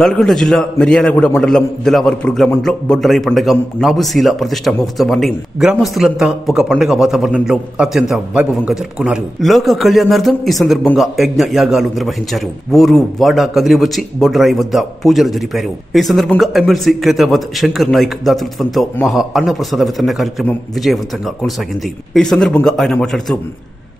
నల్గొండ జిల్లా మిర్యాలగూడ మండలం దిలావర్పూర్ గ్రామంలో బొడ్రాయి పండుగ నాబుశీల ప్రతిష్ఠా మహోత్సవాన్ని గ్రామస్తులంతా ఒక పండుగ వాతావరణంలో అత్యంత వైభవంగా జరుపుకున్నారు. లోక కళ్యాణార్థం ఈ సందర్భంగా యజ్ఞ యాగాలు నిర్వహించారు. ఊరు వాడ కదిలి వచ్చి బొడ్రాయి వద్ద పూజలు జరిపారు. ఈ సందర్భంగా ఎమ్మెల్సీ కేతావత్ శంకర్ నాయక్ దాతృత్వంతో మహా అన్నప్రసాద వితరణ కార్యక్రమం విజయవంతంగా కొనసాగింది. ఈ సందర్భంగా ఆయన మాట్లాడుతూ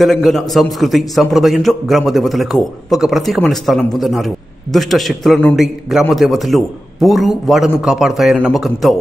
తెలంగాణ సంస్కృతి సంప్రదాయంలో గ్రామ దేవతలకు ఒక ప్రత్యేకమైన స్థానం ఉందన్నారు. దుష్ట శక్తుల నుండి గ్రామ దేవతలు ఊరు వాడను కాపాడతాయనే నమ్మకంతో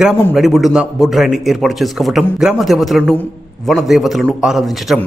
గ్రామం నడిబొడ్డున బొడ్రాయిని ఏర్పాటు చేసుకోవటం, గ్రామ దేవతలను వన దేవతలను ఆరాధించటం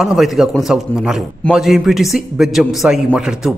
ఆనవాయితీగా కొనసాగుతుందన్నారు. మాజీ ఎంపీటీసీ బెజ్జం సాయి మాట్లాడుతూ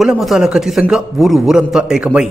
కుల మతాలకు అతీతంగా ఊరంతా ఏకమై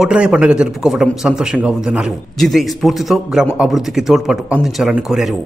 బొడ్రాయి పండుగ జరుపుకోవడం సంతోషంగా ఉందన్నారు. ఇదే స్ఫూర్తితో గ్రామ అభివృద్ధికి తోడ్పాటు అందించాలని కోరారు.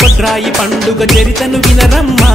బొడ్రాయి పండుగ చరితను వినరమ్మా,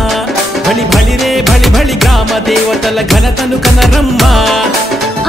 బలి బలిరే బలి బలి గ్రామ దేవతల ఘనతను కనరమ్మా.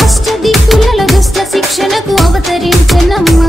అష్టదిక్కులలో దుష్ట శిక్షణకు అవతరించనమ్మా,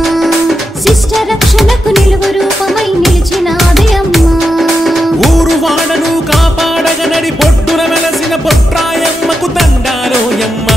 శిష్ట రక్షణకు నిలువు రూపమై నిలిచినాదయమ్మా. ఊరు వాడను కాపాడగనడి పొట్టున వెలసిన బొడ్రాయమ్మకు దండాలోయమ్మ,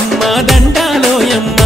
అమ్మ దండాలోయమ్మ.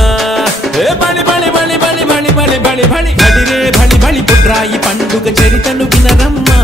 బలి బలి బలి బలి బలి బలి బలి బలి బలిరే బలి బలి బొడ్రాయి పండుగ చరితను వినరమ్మా,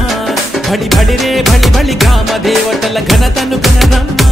బలి బలిరే బలి బలి గ్రామ దేవతల ఘనతను కనరమ్మా.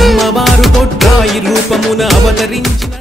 అమ్మవారు బొడ్రాయి రూపమున అవతరించిన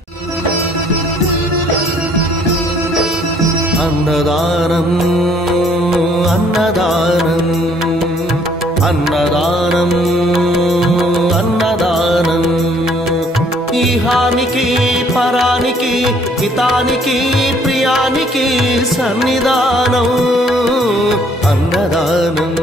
అన్నదానం అన్నదానం అన్నదానం అన్నదానం. ఈహానికి పరానికి హితానికి ప్రియానికి సన్నిధానం. అన్నదానం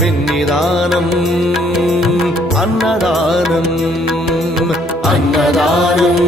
పెన్నిదానం అన్నదానం అన్నదానం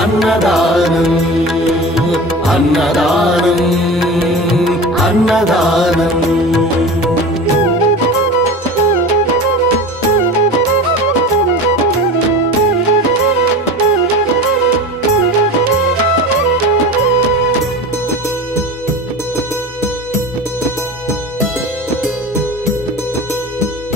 అన్నదానం అన్నదానం అన్నదానం.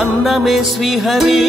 అన్నమే శ్రీహరి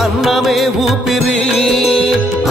అన్నమే ఊపిరి.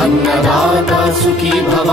అన్నదాత సుఖీ భవ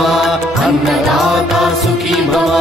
అన్నదాత సుఖీ భవ.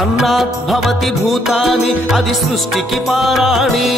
అన్నాత్ భవతి భూతాని అది సృష్టికి పారాణి.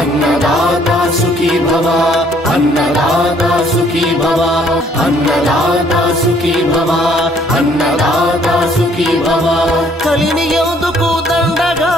అన్నదాత సుఖీ భవ అన్నదాత సుఖీ భవ అన్నదాత సుఖీ భవ అన్నదాత సుఖీ భవ. కలిని ఎందుకు దండగా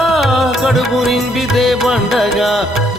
కడుపు నిండితే పండగా,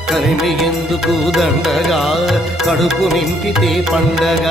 కలిమి ఎందుకు దండగా కడుపు నింపితే పండగ.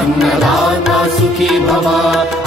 అన్నదాత సుఖీ భవ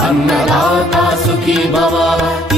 అన్నదాత సుఖీ భవ.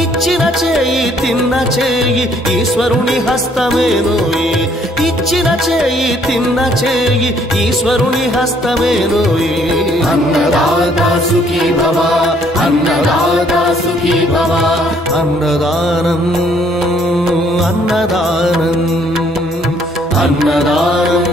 ఇచ్చిన చేయి తిన్న చేయి ఈశ్వరుని హస్తమేనోయి. ఇచ్చిన చేయి తిన్న చేయి ఈశ్వరుని హస్తమేనోయి. అన్నదాత సుఖీ భవ అన్నదాత సుఖీ భవ. అన్నదానం అన్నదానం అన్నదానం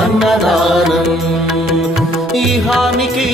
అన్నదానం. ఈహానికి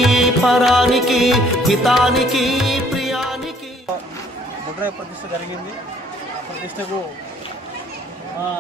పరానికి హితానికి ప్రియానికి. బొడ్రాయి ప్రతిష్ఠ జరిగింది. ఆ ప్రతిష్టకు మా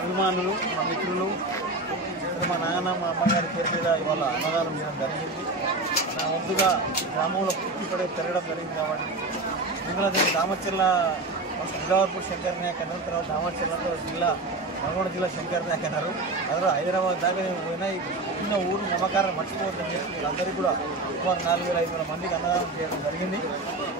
అభిమానులు మా మిత్రులు మా నాన్న మా అమ్మగారి పేరు మీద ఇవాళ అన్నదానం చేయడం జరిగింది. నా వంతుగా గ్రామంలో పూర్తిపడే పెరగడం జరిగింది. కాబట్టి మిమ్మల్ని దీన్ని దామచర్ల దిలావర్పూర్ శంకర్ నాయక్ అన్నారు, తర్వాత దామచర్లతో నల్గొండ జిల్లా శంకర్ నాయక్ అన్నారు. అందులో హైదరాబాద్ దాకా నేను పోయినా చిన్న ఊరు నమ్మకాలను మర్చిపోవద్దని చెప్పి వీళ్ళందరికీ కూడా సుమారు 4500 మందికి అన్నదానం చేయడం జరిగింది.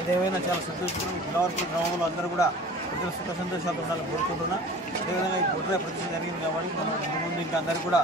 ఇదేమైనా చాలా సంతోషం. దిలావర్పూర్ గ్రామంలో అందరూ కూడా ప్రజలు సుఖ సంతోషాలు ఉండాలని కోరుకుంటున్నా. అదేవిధంగా ఈ బొడ్రాయి ప్రతిష్ఠ జరిగింది కాబట్టి మనం ముందు ఇంకా అందరూ కూడా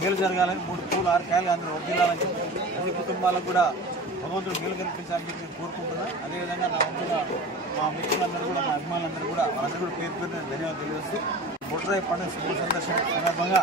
మేలు జరగాలని 3 పూలు 6 కాయలు అందరూ వర్దిల్లాలని చెప్పి అన్ని కుటుంబాలకు కూడా భగవంతుడు మేలు కల్పించాలని చెప్పి నేను కోరుకుంటున్నాను. అదేవిధంగా నా వంతుగా మా మిత్రులందరూ కూడా మా అభిమానులందరూ కూడా వాళ్ళందరూ కూడా పేరు పేరు ధన్యవాదాలు తెలియజేస్తూ బొడ్రాయి పండుగ శుభ సందర్భంగా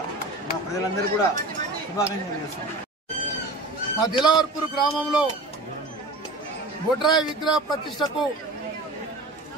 మా ప్రజలందరూ కూడా శుభాకాంక్షలు తెలియజేస్తున్నాం. మా దిలావర్పూర్ గ్రామంలో బొడ్రాయి విగ్రహ ప్రతిష్టకు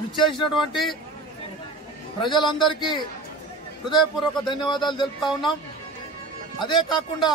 విచ్చేసినటువంటి ప్రజలందరికీ హృదయపూర్వక ధన్యవాదాలు తెలుపుతా ఉన్నాం. అదే కాకుండా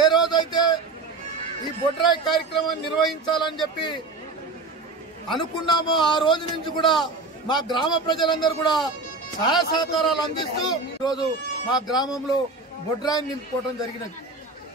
ఏ రోజైతే ఈ బొడ్రాయి కార్యక్రమాన్ని నిర్వహించాలని చెప్పి అనుకున్నామో ఆ రోజు నుంచి కూడా మా గ్రామ ప్రజలందరూ కూడా సహాయ సహకారాలు అందిస్తూ ఈరోజు మా గ్రామంలో బొడ్రాయిని నింపుకోవడం జరిగినది.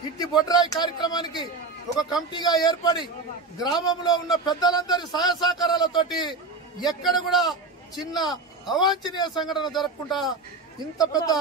ఇట్టి బొడ్రాయి కార్యక్రమానికి ఒక కమిటీగా ఏర్పడి గ్రామంలో ఉన్న పెద్దలందరి సహాయ సహకారాలతోటి ఎక్కడ కూడా చిన్న అవాంఛనీయ సంఘటన జరగకుండా ఇంత పెద్ద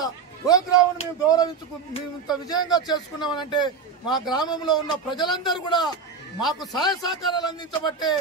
ప్రోగ్రామ్ మేము ఇంత విజయంగా చేసుకున్నామనంటే మా గ్రామంలో ఉన్న ప్రజలందరూ కూడా మాకు సహాయ సహకారాలు అందించబట్టే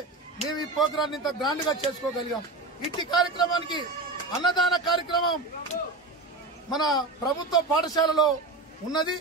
మేము ఈ ప్రోగ్రాం ఇంత గ్రాండ్ గా చేసుకోగలిగాం. ఇట్టి కార్యక్రమానికి అన్నదాన కార్యక్రమం మన ప్రభుత్వ పాఠశాలలో ఉన్నది.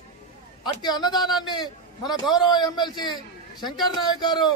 అట్టి అన్నదానాన్ని మన గౌరవ ఎమ్మెల్సీ శంకర్ నాయక్ గారు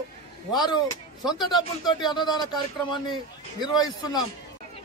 వారు సొంత డబ్బులతోటి అన్నదాన కార్యక్రమాన్ని నిర్వహిస్తున్నాం.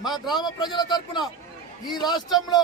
మా గ్రామ ప్రజల తరపున ఈ రాష్ట్రంలో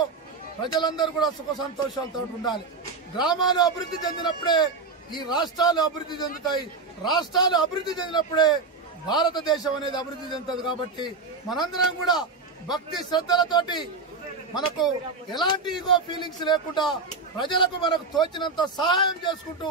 ప్రజలందరూ కూడా సుఖ సంతోషాలతో ఉండాలి. గ్రామాలు అభివృద్ధి చెందినప్పుడే ఈ రాష్ట్రాలు అభివృద్ధి చెందుతాయి. రాష్ట్రాలు అభివృద్ధి చెందినప్పుడే భారతదేశం అనేది అభివృద్ధి చెందుతుంది. కాబట్టి మనందరం కూడా భక్తి శ్రద్ధలతోటి మనకు ఎలాంటి ఈగో ఫీలింగ్స్ లేకుండా ప్రజలకు మనకు తోచినంత సహాయం చేసుకుంటూ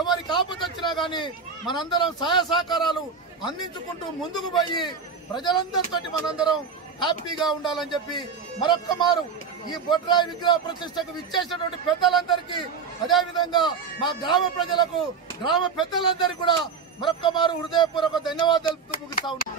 ఎవరికి ఆపద వచ్చినా గానీ మనందరం సహాయ సహకారాలు అందించుకుంటూ ముందుకు పోయి ప్రజలందరితోటి మనందరం హ్యాపీగా ఉండాలని చెప్పి మరొక్క మారు ఈ బొడ్రాయి విగ్రహ ప్రతిష్టకు విచ్చేసినటువంటి పెద్దలందరికీ అదేవిధంగా మా గ్రామ ప్రజలకు గ్రామ పెద్దలందరికీ కూడా మరొక్క మారు హృదయపూర్వక ధన్యవాదాలు ముగిస్తా ఉన్నాం.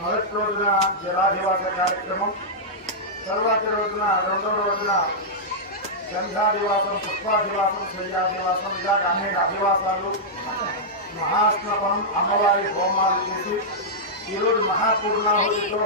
మొదటి రోజున జలాధివాస కార్యక్రమం, తర్వాతి రోజున రెండవ రోజున గంధాధివాసం, పుష్పాధివాసం, శయ్యాధివాసం ఇలాగ అనేక అధివాసాలు, మహాస్నపనం, అమ్మవారి హోమాలు చేసి ఈరోజు మహాపూర్ణాహుతితో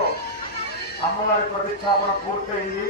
అమ్మవారి ప్రతిష్టాపన పూర్తయింది.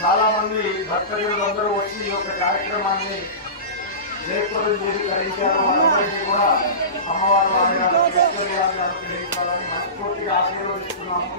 చాలా మంది భక్తజనులందరూ వచ్చి ఈ యొక్క కార్యక్రమాన్ని జయప్రదం చేకరించారు. వారందరికీ కూడా అమ్మవారు అనుగ్రహించాలని మనస్ఫూర్తిగా ఆశీర్వదిస్తున్నాము.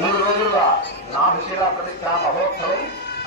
3 రోజులుగా నాభిశిలా ప్రతిష్ఠా మహోత్సవం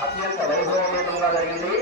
అత్యంత వైభవపేతంగా జరిగింది.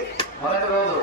మొదటి రోజు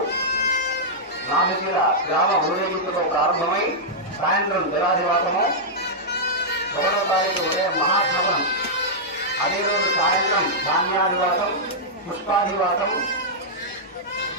నాభిశిల గ్రామ ఊరేగింపుతో ప్రారంభమై సాయంత్రం జలాధివాసము, 1వ తారీఖు ఉదయం మహాస్నపనం, అదే రోజు సాయంత్రం ధాన్యాధివాసం, పుష్పాధివాసం,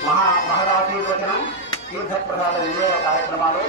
మహదాశీర్వచనం, తీర్థప్రసాద వినియోగ కార్యక్రమాలు.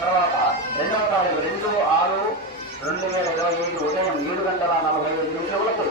తర్వాత 2వ తారీఖు 2/6/2025 ఉదయం 7:45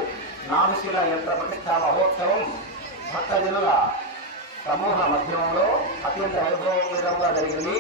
నాభిశిల యంత్ర ప్రతిష్ఠా మహోత్సవం భక్తజనుల సమూహ మధ్యమంలో అత్యంత వైభవపేతంగా జరిగింది.